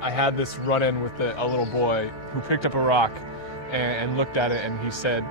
I had this run-in with a little boy who picked up a rock and looked at it, and he said,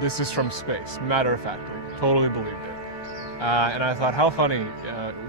this is from space, matter-of-factly, totally believed it. And I thought, how funny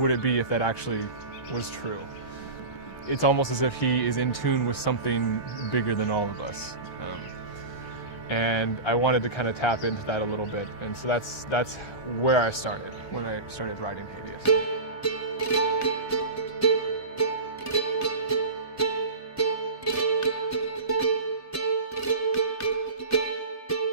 would it be if that actually was true? It's almost as if he is in tune with something bigger than all of us. And I wanted to kind of tap into that a little bit, and so that's where I started when I started writing Hadeas.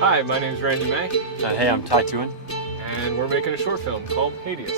Hi, my name is Randy May. Hey, I'm Ty Tuin. And we're making a short film called Hadeas.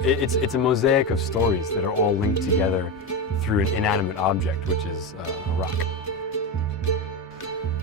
It's a mosaic of stories that are all linked together through an inanimate object, which is a rock.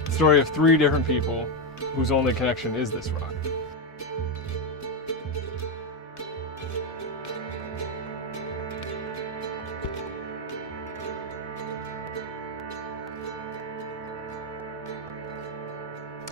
The story of 3 different people whose only connection is this rock.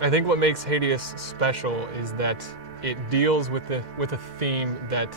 I think what makes Hadeas special is that it deals with a theme that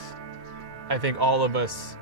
I think all of us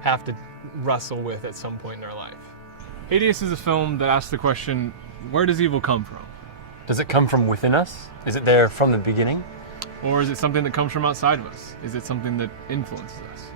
have to wrestle with at some point in our life. Hadeas is a film that asks the question, where does evil come from? Does it come from within us? Is it there from the beginning? Or is it something that comes from outside of us? Is it something that influences us?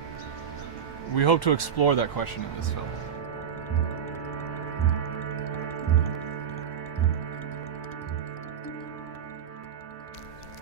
We hope to explore that question in this film.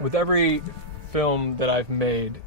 With every film that I've made,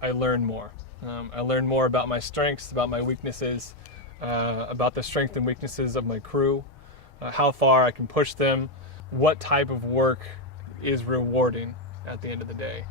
I learn more. I learn more about my strengths, about my weaknesses, about the strengths and weaknesses of my crew, how far I can push them, what type of work is rewarding at the end of the day.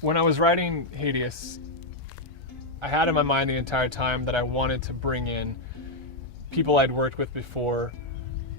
When I was writing Hadeas, I had in my mind the entire time that I wanted to bring in people I'd worked with before,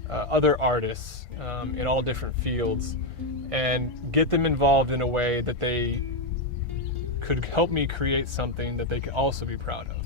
other artists in all different fields, and get them involved in a way that they could help me create something that they could also be proud of.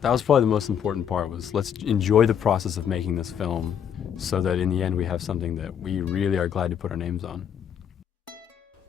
That was probably the most important part, was let's enjoy the process of making this film so that in the end we have something that we really are glad to put our names on.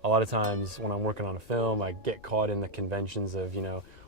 A lot of times when I'm working on a film, I get caught in the conventions of,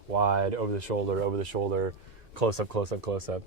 wide, over the shoulder, close up, close up, close up.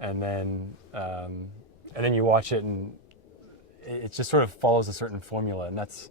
And then you watch it and it just sort of follows a certain formula, and that's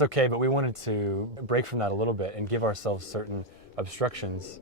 okay, but we wanted to break from that a little bit and give ourselves certain obstructions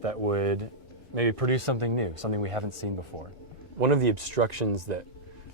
that would maybe produce something new, something we haven't seen before. One of the obstructions that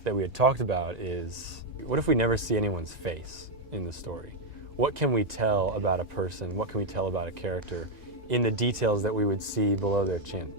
we had talked about is, what if we never see anyone's face in the story? What can we tell about a person? What can we tell about a character in the details that we would see below their chin?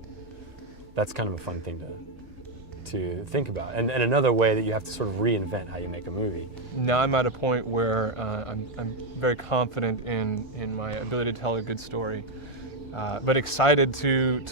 That's kind of a fun thing to think about, and another way that you have to sort of reinvent how you make a movie. Now I'm at a point where I'm very confident in my ability to tell a good story, but excited to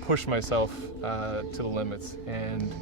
push myself to the limits and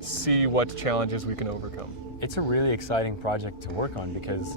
see what challenges we can overcome. It's a really exciting project to work on because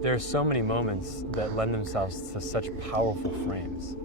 there are so many moments that lend themselves to such powerful frames.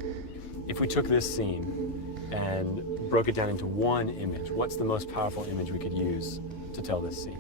If we took this scene and broke it down into one image, what's the most powerful image we could use to tell this scene?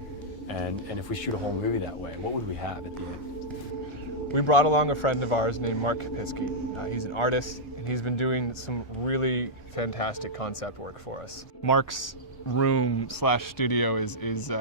And if we shoot a whole movie that way, what would we have at the end? We brought along a friend of ours named Mark Kapisky. He's an artist, and he's been doing some really fantastic concept work for us. Mark's room/studio is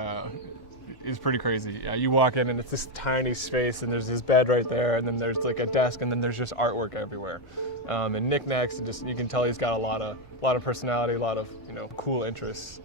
pretty crazy. You walk in and it's this tiny space, and there's this bed right there, and then there's like a desk, and then there's just artwork everywhere, and knickknacks. And just you can tell he's got a lot of personality, a lot of cool interests.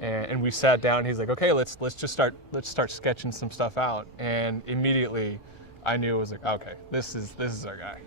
And we sat down. And he's like, okay, let's just start sketching some stuff out. And immediately, I knew it was like, okay, this is our guy.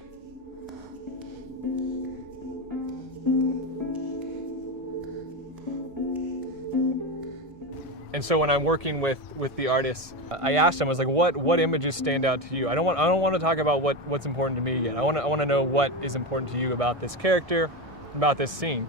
And so when I'm working with the artists, I asked them, I was like, what images stand out to you? I don't want to talk about what's important to me yet. I want to know what is important to you about this character, about this scene.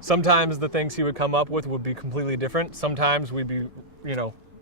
Sometimes the things he would come up with would be completely different. Sometimes we'd be,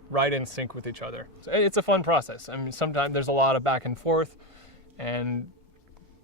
right in sync with each other. So it's a fun process. I mean, sometimes there's a lot of back and forth, and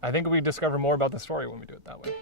I think we discover more about the story when we do it that way.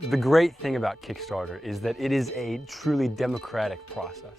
The great thing about Kickstarter is that it is a truly democratic process.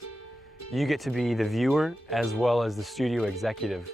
You get to be the viewer as well as the studio executive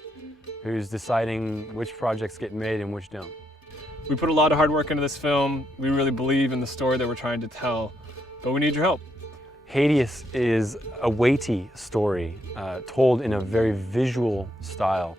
who's deciding which projects get made and which don't. We put a lot of hard work into this film. We really believe in the story that we're trying to tell, but we need your help. Hadeas is a weighty story told in a very visual style,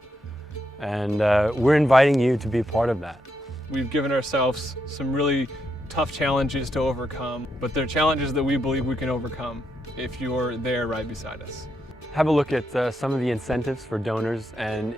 and we're inviting you to be part of that. We've given ourselves some really tough challenges to overcome, but they're challenges that we believe we can overcome if you're there right beside us. Have a look at some of the incentives for donors and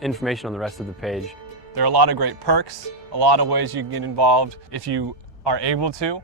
information on the rest of the page. There are a lot of great perks, a lot of ways you can get involved. If you are able to,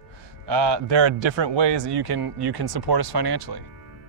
there are different ways that you can support us financially.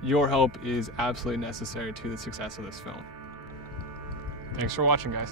Your help is absolutely necessary to the success of this film. Thanks for watching, guys.